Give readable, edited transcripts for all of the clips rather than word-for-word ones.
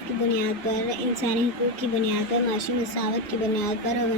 انصاف کی بنیاد پر، انسانی حقوق کی بنیاد پر، معاشی مساوات کی بنیاد پر، اور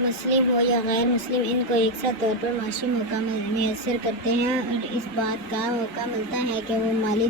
مسلم ہو یا غیر مسلم ان کو یکساں طور پر معاشی موقع میسر کرتے ہیں، اور اس بات کا موقع ملتا ہے کہ وہ مالی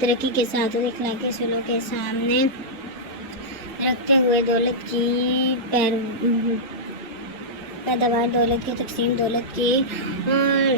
ترقی کے ساتھ اور اخلاقی اصولوں کے سامنے رکھتے ہوئے دولت کی پیداوار، دولت کی تقسیم، دولت کی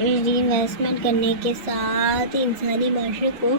ری انویسٹمنٹ کرنے کے ساتھ انسانی معاشرے کو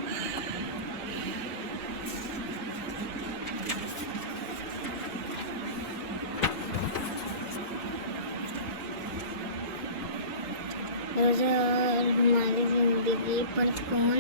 روزہ اور ہماری زندگی پرسکون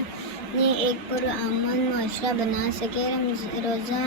ایک پرامن معاشرہ بنا سکے۔ روزہ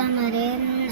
ہمارے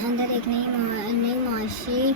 اندر ایک نئی معاشی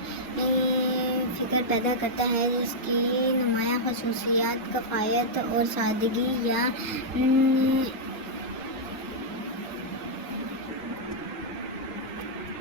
فکر پیدا کرتا ہے جس کی نمایاں خصوصیات کفایت اور سادگی یا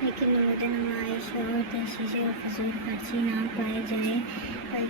لیکن نمود نمائش اور تشویش اور فضول خرچی نہ پائی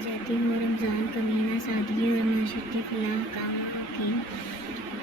جاتی ہو۔ رمضان کا مہینہ سادگی اور معاشرتی فلاح کاموں کی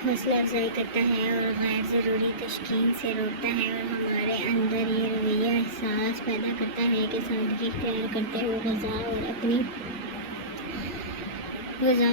حوصلہ افزائی کرتا ہے اور غیر ضروری تشکیل سے روکتا ہے، اور ہمارے اندر یہ رویہ احساس پیدا کرتا ہے کہ سادگی اختیار کرتے ہوئے غذا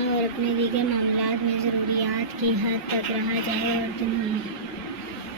اور اپنے دیگر معاملات میں ضروریات کی حد تک رہا جائے اور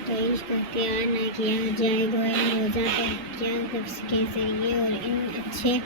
تعیش کو اختیار نہ کیا جائے۔ گویا روزہ تحقیق کے ذریعے اور ان اچھے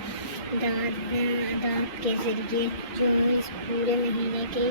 عادات کے ذریعے جو اس پورے مہینے کے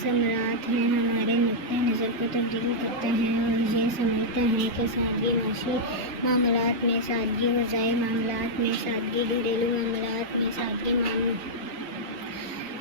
ثمرات ہیں ہمارے نقطۂ نظر کو تبدیل کرتا ہے، اور یہ سمجھتا ہے کہ سادگی معاشی معاملات میں سادگی، غذائی معاملات میں سادگی، گھریلو معاملات میں سادگی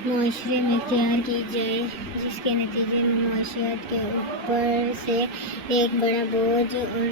معاشرے میں اختیار کی جائے، جس کے نتیجے میں معاشیات کے اوپر سے ایک بڑا بوجھ اور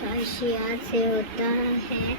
تعیشات سے ہوتا ہے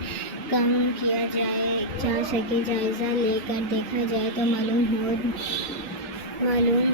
کم کیا جا سکے۔ جائزہ لے کر دیکھا جائے تو معلوم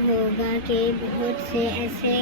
ہوگا کہ بہت سے ایسے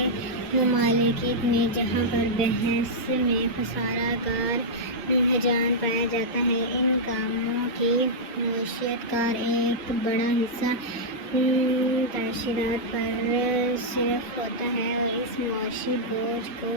ممالک میں جہاں پر بحث میں خسارہ کار رجحان پایا جاتا ہے، ان کاموں کی معیشت کا ایک بڑا حصہ تعیشات پر صرف ہوتا ہے، اور اس معاشی بوجھ کو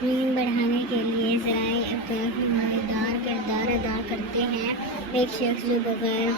بڑھانے کے لیے ذرائع ابداع نمایاں کردار ادا کرتے ہیں۔ ایک شخص جو بغیر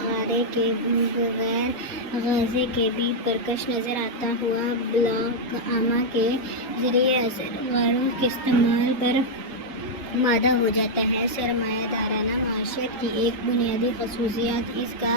غازے کے بھی پرکش نظر آتا ہوا بلاک عامہ کے ذریعے اثر غیروں کے استعمال پر آمادہ ہو جاتا ہے۔ سرمایہ دارانہ معیشت کی ایک بنیادی خصوصیت اس کا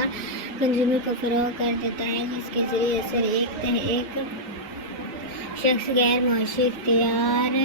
کنزومی کو فروغ کر دیتا ہے، جس کے ذریعے اثر ایک شخص غیر معاشی اختیار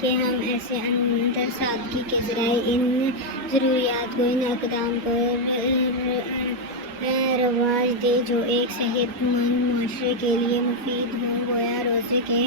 کہ ہم ایسے اندر سادگی کے ذرائع ان ضروریات کو، ان اقدام کو رواج دے جو ایک صحت مند معاشرے کے لیے مفید ہوں۔ گویا روزے کے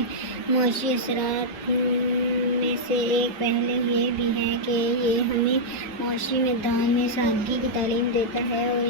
معاشی اثرات میں سے ایک پہلو یہ بھی ہے کہ یہ ہمیں معاشی میدان میں سادگی کی تعلیم دیتا ہے اور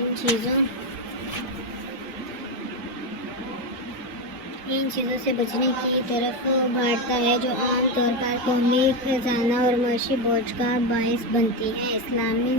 ان چیزوں سے بچنے کی طرف ابھارتا ہے جو عام طور پر قومی خزانہ اور معاشی بوجھ کا باعث بنتی ہیں۔ اسلامی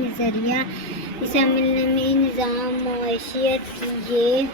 نظام معیشت کی یہ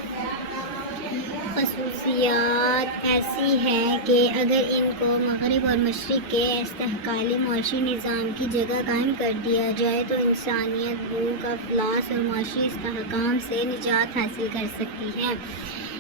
خصوصیات ایسی ہیں کہ اگر ان کو مغرب اور مشرق کے استحکامی معاشی نظام کی جگہ قائم کر دیا جائے تو انسانیت بھوک، افلاس اور معاشی استحکام سے نجات حاصل کر سکتی ہے۔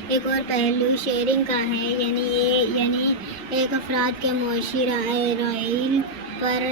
ایک اور پہلو شیئرنگ کا ہے، یعنی ایک افراد کے معاشی رائل پر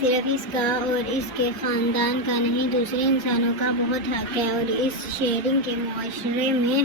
صرف اس کا اور اس کے خاندان کا نہیں، دوسرے انسانوں کا بہت حق ہے، اور اس شیئرنگ کے معاشرے میں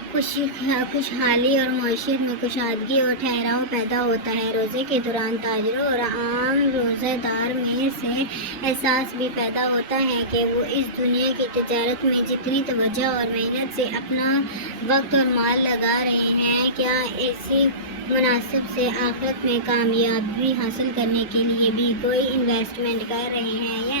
خوشحالی اور معیشت میں کشادگی اور ٹھہراؤ پیدا ہوتا ہے۔ روزے کے دوران تاجروں اور عام روزہ دار میں سے احساس بھی پیدا ہوتا ہے کہ وہ اس دنیا کی تجارت میں جتنی توجہ اور محنت سے اپنا وقت اور مال لگا رہے ہیں، کیا ایسی مناسب سے آخرت میں کامیابی حاصل کرنے کے لیے بھی کوئی انویسٹمنٹ کر رہے ہیں یا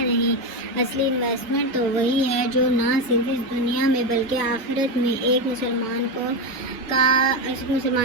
نہیں۔ اصلی انویسٹمنٹ تو وہی ہے جو نہ صرف اس دنیا میں بلکہ آخرت میں ایک مسلمان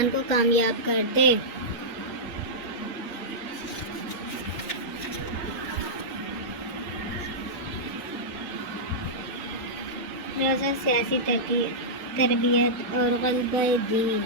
کو کامیاب کر دے۔ روزہ سیاسی تربیت اور غلبہ دین۔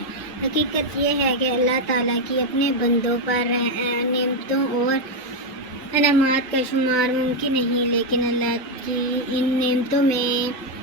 حقیقت یہ ہے کہ اللہ تعالیٰ کی اپنے بندوں پر نعمتوں اور انعامات کا شمار ممکن نہیں، لیکن اللہ کی ان نعمتوں میں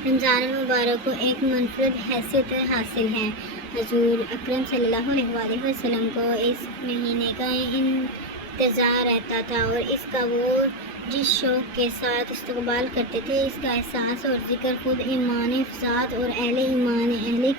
رمضان المبارک کو ایک منفرد حیثیت حاصل ہے۔ حضور اکرم صلی اللہ علیہ وآلہ وسلم کو اس مہینے کا انتظار رہتا تھا اور اس کا وہ جس شوق کے ساتھ استقبال کرتے تھے، اس کا احساس اور ذکر خود ایمان افزاد اور اہل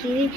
کی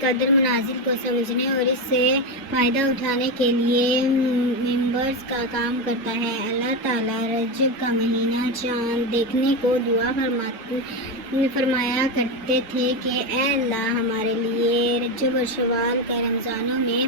قدر منازل کو سمجھنے اور اس سے فائدہ اٹھانے کے لیے ممبرز کا کام کرتا ہے۔ اللہ تعالیٰ رجب کا مہینہ چاند دیکھنے کو دعا فرمایا کرتے تھے کہ اے اللہ، ہمارے لیے رجب اور شوال کے رمضانوں میں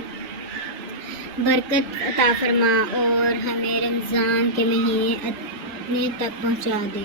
برکت عطا فرما اور ہمیں رمضان کے مہینے اپنے تک پہنچا دے۔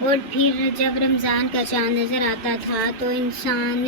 اور پھر جب رمضان کا چاند نظر آتا تھا تو لسان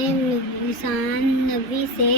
نبی سے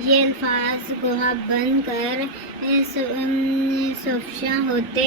یہ الفاظ کوہ بند کر سفشاں ہوتے،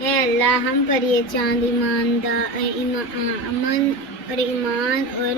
اے اللہ، ہم پر یہ چاند امن اور ایمان اور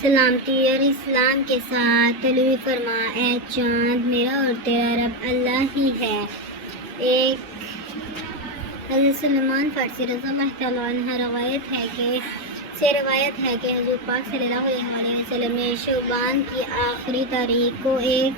سلامتی اور اسلام کے ساتھ طلوع فرما۔ اے چاند، میرا اور تیرا رب اللہ ہی ہے۔ ایک حضرت سلمان فارسی رضی اللہ تعالیٰ عنہ روایت ہے کہ حضور پاک صلی اللہ علیہ وسلم نے شعبان کی آخری تاریخ کو ایک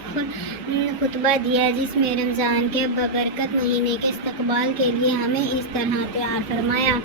خطبہ دیا جس میں رمضان کے ببرکت مہینے کے استقبال کے لیے ہمیں اس طرح تیار فرمایا۔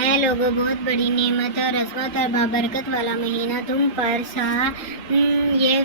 اے لوگوں، بہت بڑی نعمت اور عظمت اور بابرکت والا مہینہ تم پر یہ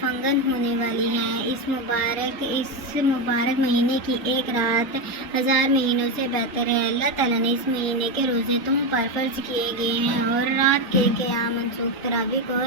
فنگن ہونے والی ہے۔ اس مبارک مہینے کی ایک رات 1000 مہینوں سے بہتر ہے۔ اللہ تعالیٰ نے اس مہینے کے روزے تم پر فرض کیے گئے ہیں اور رات کے قیام منسوخ تراویح کو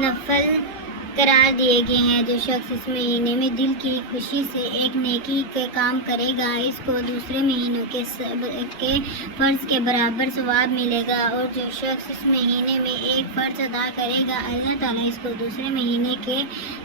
نفل قرار دیے گئے ہیں۔ جو شخص اس مہینے میں دل کی خوشی سے ایک نیکی کے کام کرے گا، اس کو دوسرے مہینوں کے فرض کے برابر ثواب ملے گا، اور جو شخص اس مہینے میں ایک فرض ادا کرے گا، اللہ تعالیٰ اس کو دوسرے مہینے کے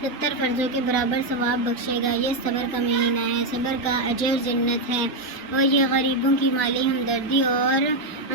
70 فرضوں کے برابر ثواب بخشے گا۔ یہ صبر کا مہینہ ہے، صبر کا اجر جنت ہے، اور یہ غریبوں کی مالی ہمدردی اور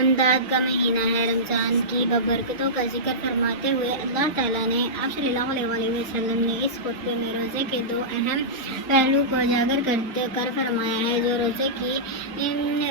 امداد کا مہینہ ہے۔ رمضان کی ببرکتوں کا ذکر فرماتے ہوئے اللہ تعالیٰ نے آپ صلی اللہ علیہ وسلم نے اس خطبے میں روزے کے 2 اہم پہلو کو اجاگر کر فرمایا ہے جو روزے کی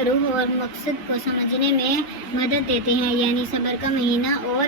روح اور مقصد کو سمجھنے میں مدد دیتے ہیں، یعنی صبر کا مہینہ اور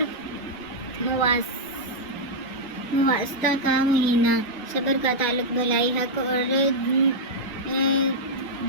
مواسطہ کا مہینہ۔ صبر کا تعلق بھلائی، حق اور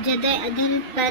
جد عدل پر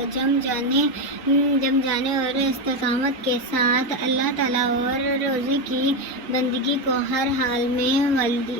جم جانے اور استقامت کے ساتھ اللہ تعالیٰ اور روزے کی بندگی کو ہر حال میں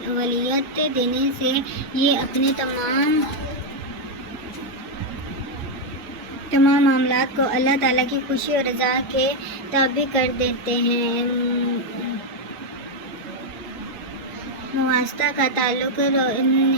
اولویت دینے سے یہ اپنے تمام معاملات کو اللہ تعالیٰ کی خوشی اور رضا کے تابع کر دیتے ہیں۔ مواسطہ کا تعلق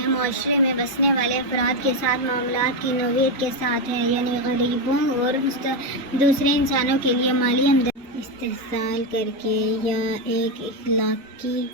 معاشرے میں بسنے والے افراد کے ساتھ معاملات کی نوعیت کے ساتھ ہے، یعنی غریبوں اور دوسرے انسانوں کے لیے مالی ہمدردی استحصال کر کے یا ایک اخلاقی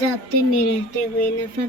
ضابطے میں رہتے ہوئے نفع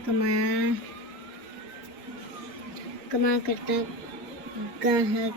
کما کرتا گاہک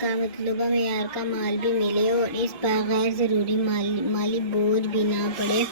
کا مطلوبہ معیار کا مال بھی ملے اور اس پر غیر ضروری مالی بوجھ بھی نہ پڑے۔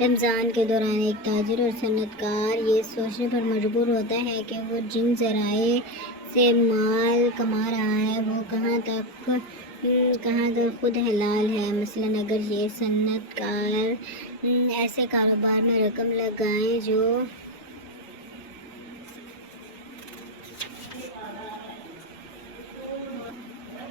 رمضان کے دوران ایک تاجر اور صنعت کار یہ سوچنے پر مجبور ہوتا ہے کہ وہ جن ذرائع سے مال کما رہا ہے وہ کہاں تک خود حلال ہے۔ مثلاً اگر یہ صنعت کار ایسے کاروبار میں رقم لگائیں جو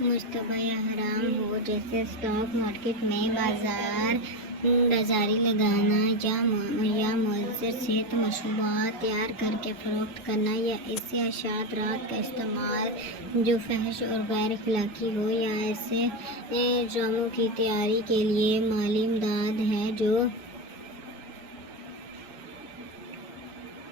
مشتبہ یا حرام ہو، جیسے اسٹاک مارکیٹ میں بازار بازاری لگانا یا مؤثر صحت مشروبات تیار کر کے فروخت کرنا یا ایسے اشاعت کا استعمال جو فحش اور غیر اخلاقی ہو یا ایسے ڈراموں کی تیاری کے لیے مالی امداد ہے جو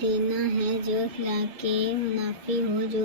دینا ہے جو اخلاق کے منافی ہو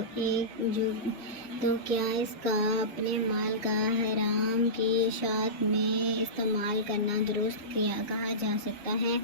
تو کیا اس کا اپنے مال کا حرام کی اشاعت میں استعمال کرنا درست کہا جا سکتا ہے؟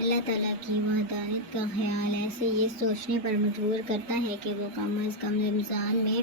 اللہ تعالیٰ کی وحدانیت کا خیال ایسے یہ سوچنے پر مجبور کرتا ہے کہ وہ کم از کم رمضان میں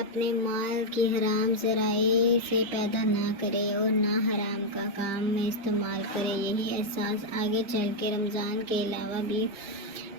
اپنے مال کی حرام ذرائع سے پیدا نہ کرے اور نہ حرام کا کام میں استعمال کرے۔ یہی احساس آگے چل کے رمضان کے علاوہ بھی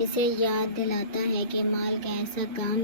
اسے یاد دلاتا ہے کہ مال کا ایسا کام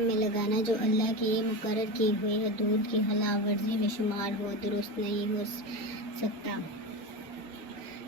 میں لگانا جو اللہ کی مقرر کی ہوئی حدود کی خلاف ورزی میں شمار ہو درست نہیں ہو سکتا۔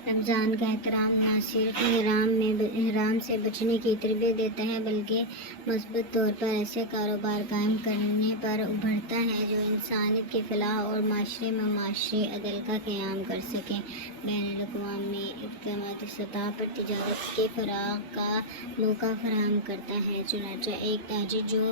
رمضان کا احترام نہ صرف حرام سے بچنے کی تربیت دیتا ہے بلکہ مثبت طور پر ایسے کاروبار قائم کرنے پر ابھرتا ہے جو انسانیت کی فلاح اور معاشرے میں معاشی عدل کا قیام کر سکیں۔ بین الاقوامی اقدامات سطح پر تجارت کے فروغ کا موقع فراہم کرتا ہے۔ چنانچہ ایک تاجر جو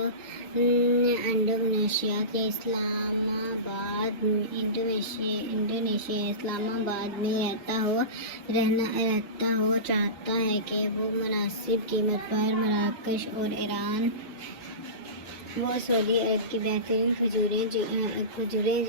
انڈونیشیا اسلام آباد میں رہتا ہو چاہتا ہے کہ وہ مناسب قیمت پر مراکش اور ایران وہ سعودی عرب کی بہترین کھجوریں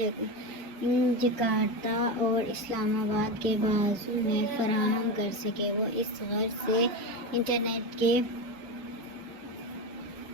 جکارتا اور اسلام آباد کے بازو میں فراہم کر سکے۔ وہ اس غرض سے انٹرنیٹ کے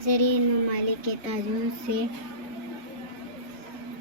ذریعے ان ممالک کے تاجروں سے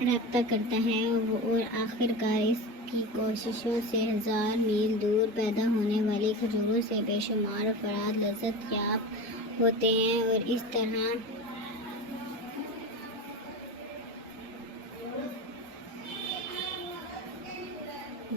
رابطہ کرتا ہے اور آخرکار اس کی کوششوں سے 1000 میل دور پیدا ہونے والی کھجوروں سے بے شمار افراد لذت یاب ہوتے ہیں اور اس طرح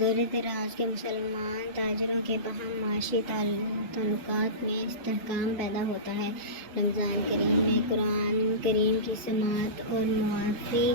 دور دراز کے مسلمان تاجروں کے باہم معاشی تعلقات میں استحکام پیدا ہوتا ہے۔ رمضان کریم میں قرآن کریم کی سماعت اور معافی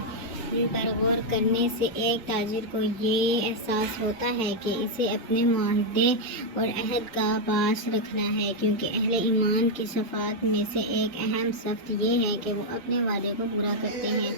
پر غور کرنے سے ایک تاجر کو یہ احساس ہوتا ہے کہ اسے اپنے معاہدے اور عہد کا پاس رکھنا ہے، کیونکہ اہل ایمان کی صفات میں سے ایک اہم صفت یہ ہے کہ وہ اپنے وعدے کو پورا کرتے ہیں۔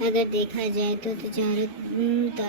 اگر دیکھا جائے تو تجارت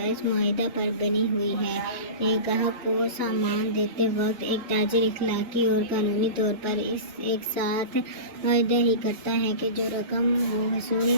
اس معاہدہ پر بنی ہوئی ہے۔ ایک گاہک کو سامان دیتے وقت ایک تاجر اخلاقی اور قانونی طور پر ایک ساتھ معاہدہ ہی کرتا ہے کہ جو رقم وہ وصول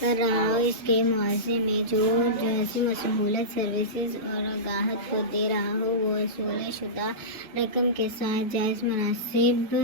کر رہا ہو اس کے معاوضے میں جو جائز سہولت سروسز اور گاہک کو دے رہا ہو وہ وصول شدہ رقم کے ساتھ جائز مناسب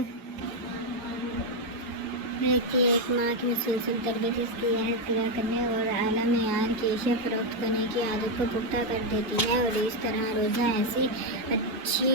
رہتی ہے۔ ایک ماہ کی مسلسل تربیت اس کی عہد پورا کرنے اور اعلیٰ معیار کی اشیاء فروخت کرنے کی عادت کو پختہ کر دیتی ہے، اور اس طرح روزہ ایسی اچھی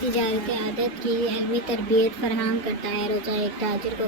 تجارتی عادت کی علمی تربیت فراہم کرتا ہے۔ روزہ ایک تاجر کو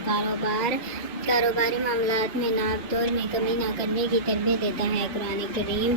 کاروباری معاملات میں ناپ تول میں کمی نہ کرنے کی تربیت دیتا ہے۔ قرآن کریم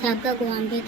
سابقہ اقوام کے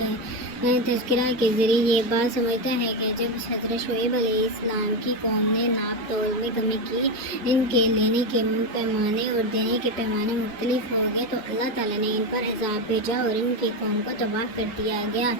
تذکرہ کے ذریعے یہ بات سمجھتا ہے کہ جب حضرت شعیب علیہ السلام کی قوم نے ناپ تول میں کمی کی، ان کے لینے کے پیمانے اور دینے کے پیمانے مختلف ہو گئے تو اللہ تعالیٰ نے ان پر عذاب بھیجا اور ان کی قوم کو تباہ کر دیا گیا۔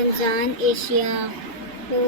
رمضان اشیاء کو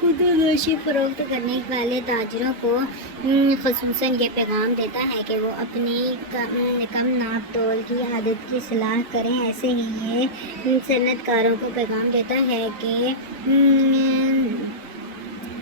خود نوشی فروخت کرنے والے تاجروں کو خصوصاً یہ پیغام دیتا ہے کہ وہ اپنی کم ناپ تول کی عادت کی اصلاح کریں۔ ایسے ہی یہ صنعت کاروں کو پیغام دیتا ہے کہ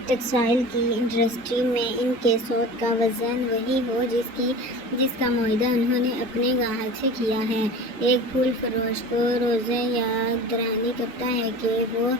ٹیکسٹائل کی انڈسٹری میں ان کے سود کا وزن وہی ہو جس کا معاہدہ انہوں نے اپنے گاہک سے کیا ہے۔ ایک پھول فروش کو روزہ یاد دہانی کرتا ہے کہ وہ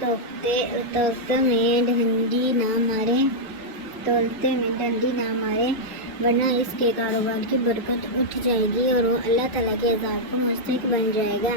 تولتے میں ڈنڈی نہ مارے ورنہ اس کے کاروبار کی برکت اٹھ جائے گی اور وہ اللہ تعالیٰ کے عذاب کو مستحق بن جائے گا۔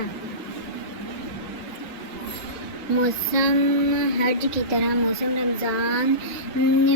موسم حج کی طرح موسم رمضان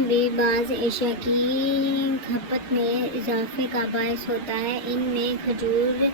بھی بعض اشیاء کی کھپت میں اضافے کا باعث ہوتا ہے۔ ان میں کھجور،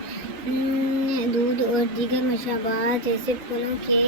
دودھ اور دیگر مشروبات جیسے پھلوں کے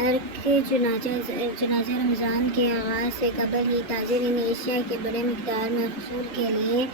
عرق، چنانچہ رمضان کے آغاز سے قبل ہی تاجر ان اشیاء کے بڑے مقدار میں حصول کے لیے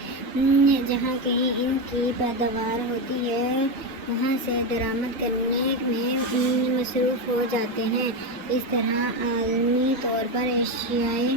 جہاں کہیں ان کی پیداوار ہوتی ہے وہاں سے درآمد کرنے میں مصروف ہو جاتے ہیں۔ اس طرح عالمی طور پر اشیائے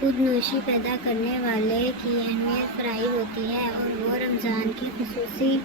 خود نوشی پیدا کرنے والے کی اہمیت فرائی ہوتی ہے اور وہ رمضان کی خصوصی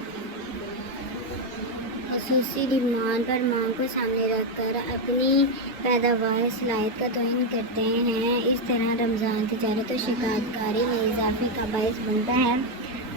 ڈیمانڈ پر مانگ کو سامنے رکھ کر اپنی پیداوار صلاحیت کا تعین کرتے ہیں۔ اس طرح رمضان تجارت و شکایت کاری میں اضافے کا باعث بنتا ہے۔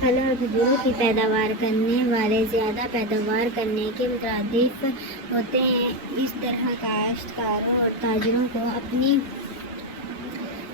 پھلوں اور کھجور کی پیداوار کرنے والے زیادہ پیداوار کرنے کے مترادف ہوتے ہیں۔ اس طرح کاشتکاروں اور تاجروں کو اپنی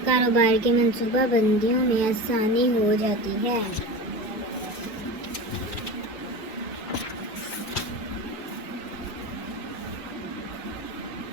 کاروبار کی منصوبہ بندیوں میں آسانی ہو جاتی ہے۔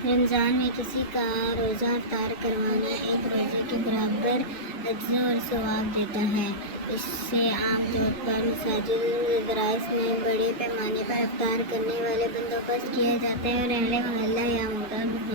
رمضان میں کسی کا روزہ افطار کروانا ایک روزے کے برابر اجر اور ثواب دیتا ہے۔ اس سے عام طور پر مساجد مدارس میں بڑے پیمانے پر افطار کرنے والے بندوبست کیا جاتا ہے اور اہل محلہ یا معتبر